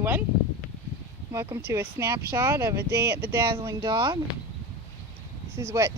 everyone. Welcome to a snapshot of a day at the Dazzling Dog. This is what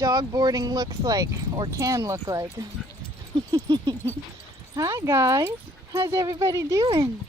dog boarding looks like, or can look like. Hi guys, how's everybody doing?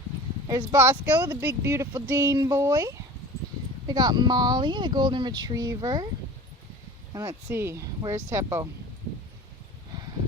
There's Bosco, the big beautiful Dane boy. We got Molly, the golden retriever. And let's see, where's Teppo?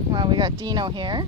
Well, we got Dino here,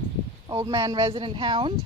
old man resident hound.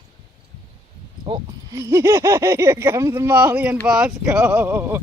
Oh, here comes Molly and Bosco.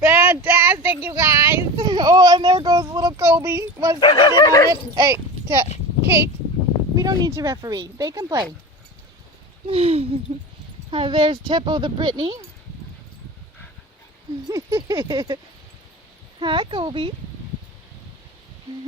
Fantastic, you guys. Oh, and there goes little Kobe. Wants to get in on it. Hey, Kate, we don't need to referee. They can play. There's Teppo the Brittany. Hi, Kobe.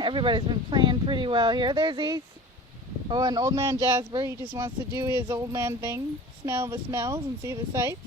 Everybody's been playing pretty well here. There's Ace. Oh, and old man Jasper, he just wants to do his old man thing. Smell the smells and see the sights.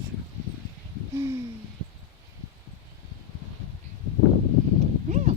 Yeah,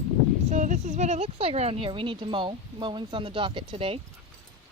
so this is what it looks like around here. We need to mow. Mowing's on the docket today.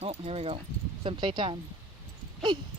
Oh, here we go. Some playtime.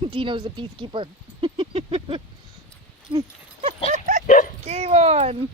Dino's the peacekeeper. Game on!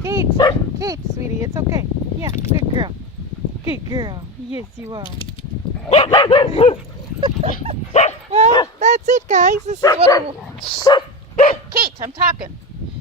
Kate, sweetie, it's okay. Yeah, good girl. Good girl. Yes, you are. Well, that's it, guys. This is what Kate, I'm talking.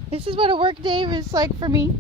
This is what a work day is like for me.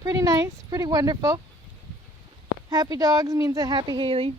Pretty nice, pretty wonderful. Happy dogs means a happy Haley.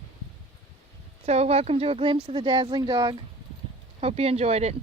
So welcome to a glimpse of the Dazzling Dog. Hope you enjoyed it.